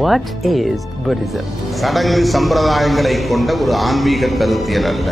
What is Buddhism? சடங்கு சம்பிரதாயங்களை கொண்ட ஒரு ஆன்மீக கருத்தியல் அல்ல,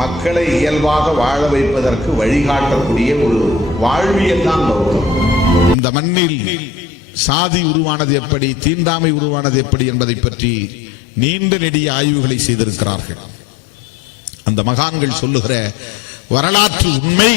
மக்களை இயல்பாக வாழ வைப்பதற்கு வழிகாட்டக்கூடிய ஒரு வாழ்வியல் தான் பௌத்தம். இந்த மண்ணில் சாதி உருவானது எப்படி, தீண்டாமை உருவானது எப்படி என்பதை பற்றி நீண்ட நெடிய ஆய்வுகளை செய்திருக்கிறார்கள். அந்த மகான்கள் சொல்லுகிற வரலாற்று உண்மை,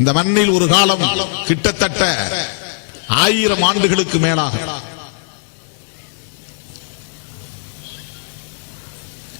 இந்த மண்ணில் ஒரு காலம் கிட்டத்தட்ட 1000 ஆண்டுகளுக்கு மேலாக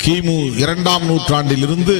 கிமு 2ஆம் நூற்றாண்டில் இருந்து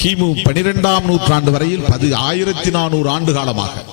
கிமு 12ஆம் நூற்றாண்டு வரையில் 1400 ஆண்டு காலமாக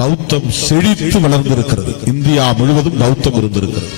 பௌத்தம் செழித்து வளர்ந்திருக்கிறது. இந்தியா முழுவதும் பௌத்தம் இருந்திருக்கிறது.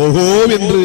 ஓஹோ என்று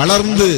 வளர்ந்து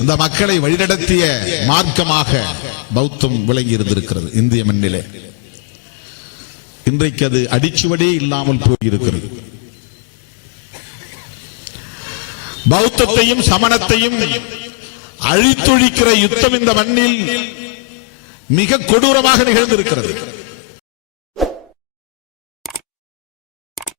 இந்த மக்களை வழிநடத்திய மார்க்கமாக பௌத்தம் விளங்கி இருந்திருக்கிறது இந்திய மண்ணிலே. இன்றைக்கு அது அடிச்சுவடே இல்லாமல் போயிருக்கிறது. பௌத்தத்தையும் சமணத்தையும் அழித்தொழிக்கிற யுத்தம் இந்த மண்ணில் மிக கொடூரமாக நிகழ்ந்திருக்கிறது.